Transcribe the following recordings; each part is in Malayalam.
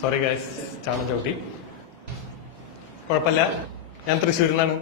സോറി ഗൈസ്, ചാണ ചവിട്ടി. കുഴപ്പമില്ല, ഞാൻ തൃശ്ശൂരിൽ നിന്നാണ്.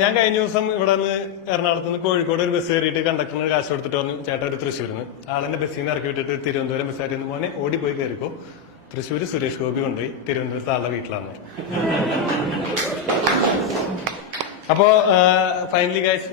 ഞാൻ കഴിഞ്ഞ ദിവസം ഇവിടെ നിന്ന് എറണാകുളത്ത് നിന്ന് കോഴിക്കോട് ഒരു ബസ് കയറിയിട്ട് കണ്ടക്ടറിന് കാശ് കൊടുത്തിട്ട് വന്നു, ചേട്ടാ ഒരു തൃശ്ശൂരിൽ നിന്ന്. ആളെന്നെ ബസ്സിൽ നിന്ന് ഇറക്കി വിട്ടിട്ട് തിരുവനന്തപുരം ബസ്സായിട്ട് നിന്ന് പോനെ ഓടിപ്പോയി കയറിക്കോ, തൃശ്ശൂര് സുരേഷ് ഗോപി കൊണ്ടുപോയി തിരുവനന്തപുരത്ത് ആളുടെ വീട്ടിലാണ്. അപ്പോ ഫൈനലി ഗൈസ്,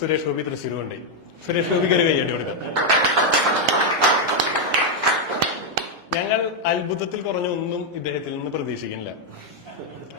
സുരേഷ് ഗോപി തൃശ്ശൂർ കൊണ്ടുപോയി. സുരേഷ് ഗോപിക്ക് ഒരു കൈയ്യടി കൊടുക്കാം. ഞങ്ങൾ അത്ഭുതത്തിൽ കുറഞ്ഞ ഒന്നും ഇദ്ദേഹത്തിൽ നിന്ന് പ്രതീക്ഷിക്കുന്നില്ല.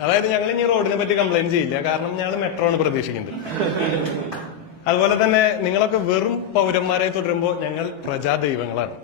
അതായത് ഞങ്ങൾ ഇനി റോഡിനെ പറ്റി കംപ്ലൈന്റ് ചെയ്യില്ല, കാരണം ഞങ്ങൾ മെട്രോ ആണ് പ്രതീക്ഷിക്കുന്നത്. അതുപോലെ തന്നെ നിങ്ങളൊക്കെ വെറും പൗരന്മാരെ തുടരുമ്പോ ഞങ്ങൾ പ്രജാദൈവങ്ങളാണ്.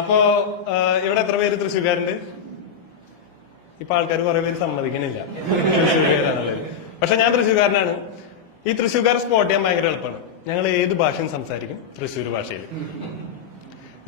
അപ്പോ ഇവിടെ എത്ര പേര് തൃശ്ശൂർക്കാരുണ്ട്? ഇപ്പൊ ആൾക്കാർ കുറെ പേര് സമ്മതിക്കണില്ല തൃശ്ശൂർക്കാരാണുള്ളത്. പക്ഷെ ഞാൻ തൃശ്ശൂർക്കാരനാണ്. ഈ തൃശ്ശൂർക്കാരെ സ്പോട്ട് ചെയ്യാൻ ഭയങ്കര എളുപ്പമാണ്. ഞങ്ങൾ ഏത് ഭാഷയും സംസാരിക്കും, തൃശ്ശൂർ ഭാഷയിൽ.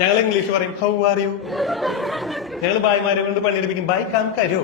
ഞങ്ങൾ ഇംഗ്ലീഷ് പറയും, ഹൗ ആർ യു. ഞങ്ങൾ ഭായിമാരെ കൊണ്ട് പണിയെടുപ്പിക്കും, ബൈ കാം കരോ.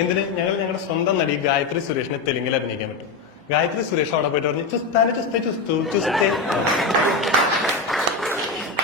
എന്തിന്? ഞങ്ങളുടെ സ്വന്തം നടി ഗായത്രി സുരേഷിനെ തെലുങ്കിൽ അഭിനയിക്കാൻ പറ്റും. ഗായത്രി സുരേഷ് അവിടെ പോയിട്ട് പറഞ്ഞു, ചുസ്താനെ ചുസ്തേ ചുസ്തു ചുസ്തേ.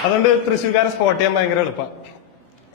അതുകൊണ്ട് തൃശ്ശൂർക്കാരെ സ്പോട്ട് ചെയ്യാൻ ഭയങ്കര എളുപ്പമാണ്.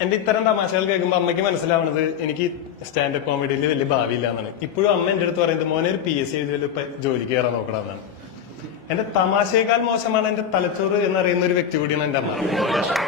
എന്റെ ഇത്തരം തമാശകൾ കേൾക്കുമ്പോൾ അമ്മയ്ക്ക് മനസ്സിലാവുന്നത് എനിക്ക് സ്റ്റാൻഡപ്പ് കോമഡിയിൽ വലിയ ഭാവിയില്ല എന്നാണ്. ഇപ്പോഴും അമ്മ എന്റെ അടുത്ത് പറയുന്നത്, മോനെ ഒരു PSC എഴുതിയാൽ ജോലിക്ക് കയറാൻ നോക്കണമെന്നാണ്. എന്റെ തമാശയേക്കാൾ മോശമാണ് എന്റെ തലച്ചോറ് എന്നറിയുന്ന ഒരു വ്യക്തി കൂടിയാണ് എന്റെ അമ്മ.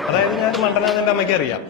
അതായത് ഞാൻ മണ്ടനാണെന്ന് എന്റെ അമ്മയ്ക്ക് അറിയാം.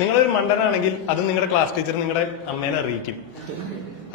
നിങ്ങളൊരു മണ്ടനാണെങ്കിൽ അത് നിങ്ങളുടെ ക്ലാസ് ടീച്ചർ നിങ്ങളുടെ അമ്മേനെ അറിയിക്കും.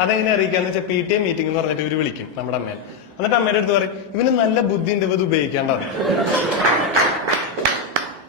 അതെങ്ങനെ അറിയിക്കാന്ന് വെച്ചാൽ PTA മീറ്റിംഗ് എന്ന് പറഞ്ഞിട്ട് ഇവര് വിളിക്കും നമ്മുടെ അമ്മേനെ. എന്നിട്ട് അമ്മയുടെ അടുത്ത് പറയും, ഇവന് നല്ല ബുദ്ധി ഉണ്ട്, ഇത് ഉപയോഗിക്കേണ്ടത്.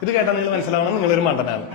ഇത് കേട്ടാൽ നിങ്ങൾ മനസ്സിലാവണം നിങ്ങളൊരു മണ്ടനാണ്.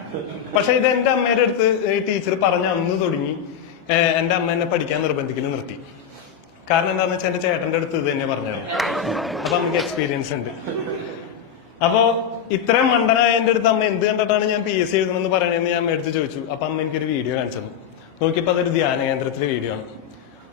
പക്ഷെ ഇത് എന്റെ അമ്മയുടെ അടുത്ത് ടീച്ചർ പറഞ്ഞ അന്ന് തുടങ്ങി എന്റെ അമ്മ എന്നെ പഠിക്കാൻ നിർബന്ധിക്കൽ നിർത്തി. കാരണം എന്താന്ന് വെച്ചാൽ എന്റെ ചേട്ടന്റെ അടുത്ത് ഇത് തന്നെ പറഞ്ഞത്. അപ്പൊ നമുക്ക് എക്സ്പീരിയൻസ് ഉണ്ട്. അപ്പോ ഇത്രയും മണ്ടനായ എന്റെ അടുത്ത് അമ്മ എന്ത് കണ്ടിട്ടാണ് ഞാൻ PSC എഴുതണമെന്ന് പറയണതെന്ന് ഞാൻ എടുത്ത് ചോദിച്ചു. അപ്പൊ അമ്മ എനിക്കൊരു വീഡിയോ കാണിച്ചു തന്നു. നോക്കിയപ്പോ അതൊരു ധ്യാന കേന്ദ്രത്തിലെ വീഡിയോ ആണ്.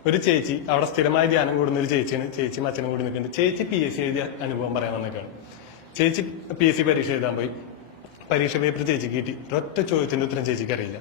ഒരു ചേച്ചി അവിടെ സ്ഥിരമായി ധ്യാനം കൂടുന്ന ഒരു ചേച്ചിയാണ്. ചേച്ചിയും അച്ഛനും കൂടി നിൽക്കുന്നുണ്ട്. ചേച്ചി PSC എഴുതിയ അനുഭവം പറയാൻ വന്നേക്കാണ്. ചേച്ചി PSC പരീക്ഷ എഴുതാൻ പോയി. പരീക്ഷ പേപ്പർ ചേച്ചിക്ക് കിട്ടി. ഒരൊറ്റ ചോദ്യത്തിന്റെ ഉത്തരം ചേച്ചിക്ക് അറിയില്ല.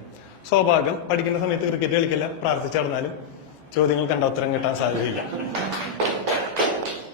സ്വാഭാവികം, പഠിക്കുന്ന സമയത്ത് ക്രിക്കറ്റ് കളിക്കില്ല, പ്രാർത്ഥിച്ചു നടന്നാലും ചോദ്യങ്ങൾ കണ്ട ഉത്തരം കിട്ടാൻ സാധ്യതയില്ല.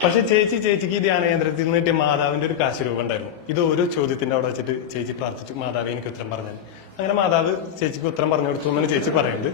പക്ഷെ ചേച്ചിക്ക് ധ്യാന കേന്ദ്രത്തിൽ നിന്ന് കിട്ടിയ മാതാവിന്റെ ഒരു കാശ് രൂപ ഉണ്ടായിരുന്നു. ഇത് ഓരോ ചോദ്യത്തിന്റെ അവിടെ വെച്ചിട്ട് ചേച്ചി പ്രാർത്ഥിച്ചു, മാതാവ് എനിക്ക് ഉത്തരം പറഞ്ഞു. അങ്ങനെ മാതാവ് ചേച്ചിക്ക് ഉത്തരം പറഞ്ഞു കൊടുത്തു എന്നാണ് ചേച്ചി പറയുന്നത്.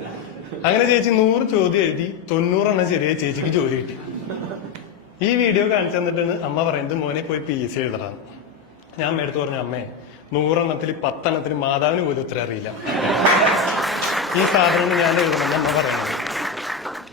അങ്ങനെ ചേച്ചി 100 ചോദ്യം എഴുതി 90 എണ്ണം ശരിയായി ചേച്ചിക്ക് ജോലി കിട്ടി. ഈ വീഡിയോ കാണിച്ചു തന്നിട്ടാണ് അമ്മ പറയുന്നത്, മോനെ പോയി PSC എഴുതണം. ഞാൻ അമ്മയെടുത്ത് പറഞ്ഞു, അമ്മേ 100 എണ്ണത്തിൽ 10 എണ്ണത്തിന് മാതാവിന് പോലും ഉത്തരം അറിയില്ല. ഈ സാധനം ഞാൻ എഴുതണമെന്ന് അമ്മ പറയുന്നത്.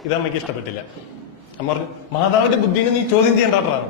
ഇത് അമ്മയ്ക്ക് ഇഷ്ടപ്പെട്ടില്ല. അമ്മ പറഞ്ഞു, മാതാവിന്റെ ബുദ്ധിനെ നീ ചോദ്യം ചെയ്യേണ്ടതാണ്.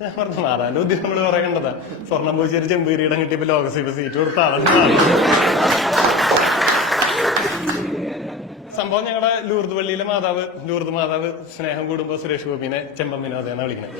ഞാൻ പറഞ്ഞു, മാതാവിന്റെ ബുദ്ധി നമ്മൾ പറയേണ്ടതാ. സ്വർണ്ണം പോയി ചേരി ചെമ്പീരിയിടം കിട്ടിയപ്പോ ലോകസഭ സീറ്റ് കൊടുത്ത ആളാണ്. സംഭവം ഞങ്ങളുടെ ലൂർദ് പള്ളിയിലെ ലൂർദ് മാതാവ് സ്നേഹം കൂടുമ്പോ സുരേഷ് ഗോപിനെ ചെമ്പമ്മിനോദ എന്നാ വിളിക്കുന്നത്.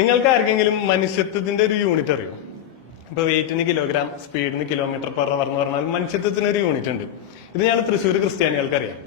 നിങ്ങൾക്ക് ആർക്കെങ്കിലും മനുഷ്യത്വത്തിന്റെ ഒരു യൂണിറ്റ് അറിയോ? ഇപ്പൊ വെയിറ്റിന് കിലോഗ്രാം, സ്പീഡിന് km/h എന്ന് പറഞ്ഞാൽ മനുഷ്യത്വത്തിന് ഒരു യൂണിറ്റ് ഉണ്ട്. ഇത് ഞങ്ങൾ തൃശ്ശൂർ ക്രിസ്ത്യാനികൾക്ക് അറിയാം.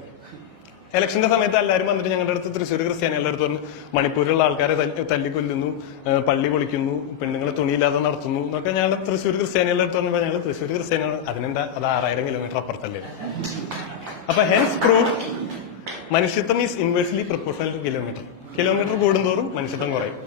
ഇലക്ഷന്റെ സമയത്ത് എല്ലാവരും വന്നിട്ട് ഞങ്ങളുടെ അടുത്ത് തൃശ്ശൂർ ക്രിസ്ത്യാനികളുടെ അടുത്ത് പറഞ്ഞു, മണിപ്പൂരിലുള്ള ആൾക്കാരെ തല്ലിക്കൊല്ലുന്നു, പള്ളി പൊളിക്കുന്നു, പെണ്ണുങ്ങളെ തുണിയില്ലാതെ നടത്തുന്നു എന്നൊക്കെ ഞങ്ങളുടെ തൃശ്ശൂർ ക്രിസ്ത്യാനികളുടെ അടുത്ത് പറഞ്ഞപ്പോൾ ഞങ്ങൾ തൃശ്ശൂർ ക്രിസ്ത്യാനികൾ അതിനെന്താ, അത് 6000 കിലോമീറ്റർ അപ്പുറത്തല്ലേ. അപ്പൊ ഹെൻസ് പ്രൂവ് മനുഷ്യത്വം is inversely proportional two kilometre കൂടുന്തോറും മനുഷ്യത്വം കുറയും.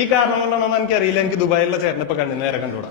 ഈ കാരണം കൊണ്ടാണെന്ന് എനിക്കറിയില്ല, എനിക്ക് ദുബായിലുള്ള ചേട്ടനെ ഇപ്പൊ കണ്ണിന് നേരെ കണ്ടുകൂടാ.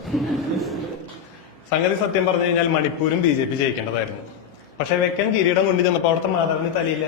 സംഗതി സത്യം പറഞ്ഞു കഴിഞ്ഞാൽ മണിപ്പൂരും BJP ജയിക്കേണ്ടതായിരുന്നു. പക്ഷെ വെക്കൻ കിരീടം കൊണ്ടു ചെന്നപ്പോ അവിടുത്തെ മാതാവിന് തലയില്ല.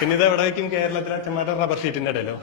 പിന്നെ ഇത് എവിടെ വയ്ക്കും? കേരളത്തിലെ അച്ഛന്മാരുടെ റബ്ബർ ഷീറ്റിന്റെ ഇടയിലോ?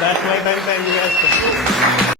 That's my time. Thank you guys.